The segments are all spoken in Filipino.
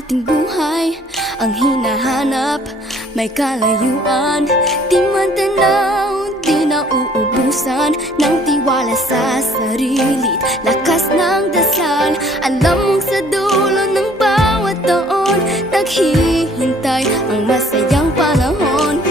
ating buhay ang hinahanap, may kalayuan. Di man tanaw, di na uubusan ng tiwala sa sarili, lakas ng dasal. Alam mong sa dulo ng bawat taon, naghihintay ang masayang panahon.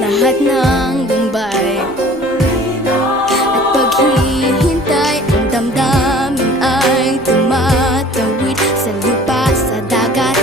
Lahat ng lumbay at paghihintay, ang damdamin ay tumatawid sa lupa, sa dagat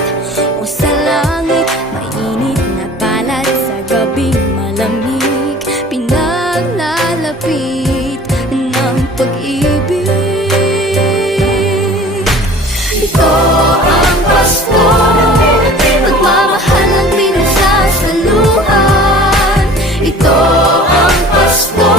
o sa langit. Mainit na balat sa gabing malamig, pinaglalapit ng pag-ibig. Ito ang Pasko, pagmamahal ang pinagsasaluhan. Ito ang Pasko,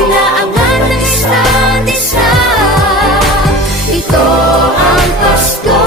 inaabangan ng isa't isa. Ito ang Pasko,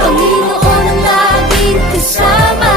Panginoon ang laging kasama.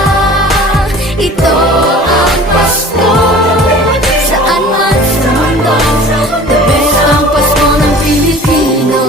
Ito ang Pasko, saan man sa mundo, the best ang Pasko ng Pilipino.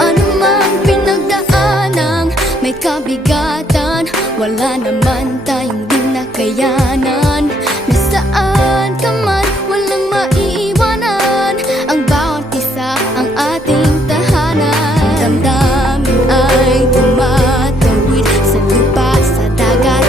Ano mang pinagdaanang may kabigatan, wala naman tayong di nakayanan. Nasaan ka man, walang maiiwanan, ang bawat isa ang ating tahanan. Damdamin ay tumatawid sa lupa, sa dagat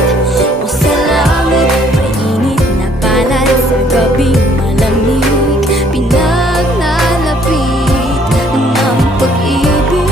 o sa langit. Mainit na balat sa gabing malamig, pinaglalapit ng pag-ibig.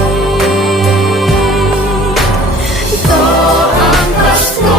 Ito ang Pasko,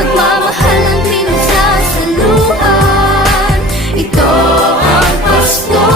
pagmamahal ang pinagsasaluhan. Ito ang Pasko,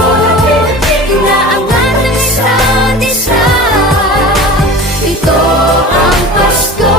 inaangan ng isa't isa. Ito ang Pasko,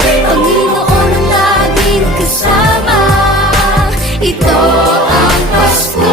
Panginoon ang laging kasama. Ito ang Pasko,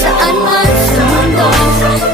saan man sa mundo,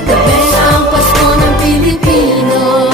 the best ang Pasko ng Pilipino.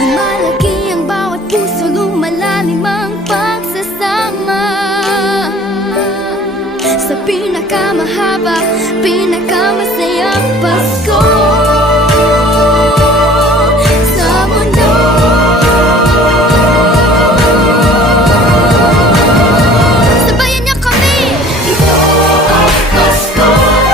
Lumalaki ang bawat puso, lumalalim ang pagsasama. Sa pinakamahaba, pinakamasayang Pasko.